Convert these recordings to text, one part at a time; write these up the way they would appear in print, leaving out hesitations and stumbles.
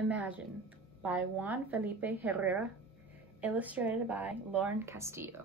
Imagine by Juan Felipe Herrera, illustrated by Lauren Castillo.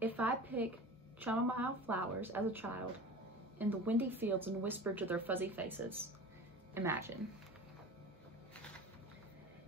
If I picked chamomile flowers as a child in the windy fields and whispered to their fuzzy faces, imagine.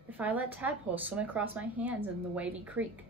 If I let tadpoles swim across my hands in the wavy creek,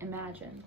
imagine.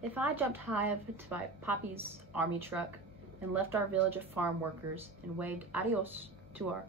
If I jumped high up into my Papi's army truck and left our village of farm workers and waved adios to our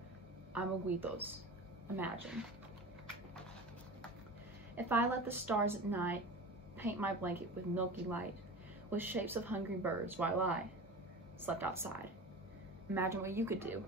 amiguitos, imagine. If I let the stars at night paint my blanket with milky light, with shapes of hungry birds while I slept outside, imagine what you could do.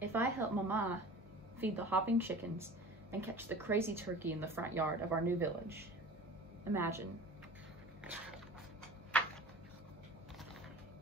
If I helped Mama feed the hopping chickens and catch the crazy turkey in the front yard of our new village, imagine.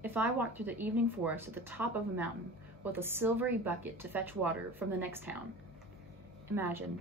If I walked through the evening forest at the top of a mountain with a silvery bucket to fetch water from the next town, imagine.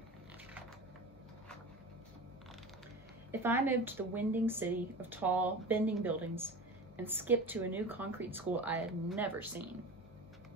If I moved to the winding city of tall, bending buildings and skipped to a new concrete school I had never seen,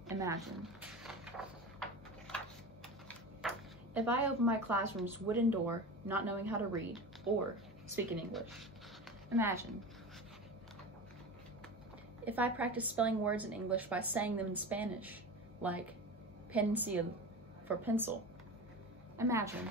imagine. If I opened my classroom's wooden door, not knowing how to read or speak in English, imagine. If I practiced spelling words in English by saying them in Spanish, like pencil for pencil, imagine.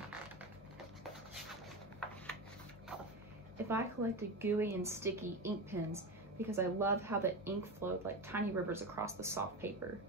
If I collected gooey and sticky ink pens because I loved how the ink flowed like tiny rivers across the soft paper,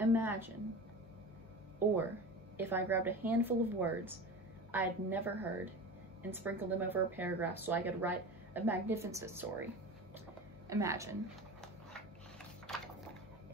imagine. Or if I grabbed a handful of words I had never heard and sprinkled them over a paragraph so I could write a magnificent story, imagine.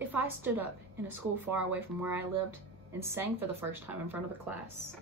If I stood up in a school far away from where I lived and sang for the first time in front of a class,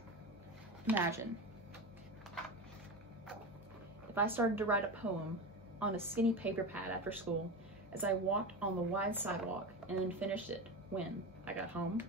imagine. If I started to write a poem on a skinny paper pad after school as I walked on the wide sidewalk and then finished it when I got home,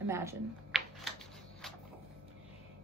imagine.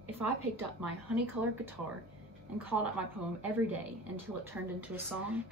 If I picked up my honey-colored guitar and called out my poem every day until it turned into a song,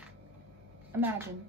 imagine.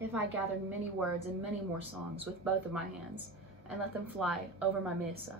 If I gathered many words and many more songs with both of my hands and let them fly over my mesa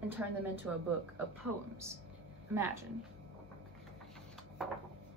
and turn them into a book of poems, imagine.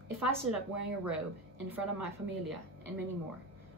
If I stood up wearing a robe in front of my familia and many more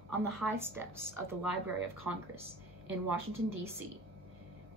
on the high steps of the Library of Congress in Washington, D.C.,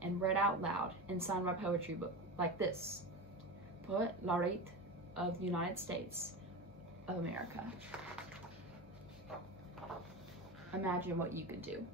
and read out loud and signed my poetry book like this: Poet Laureate of the United States of America. Imagine what you could do.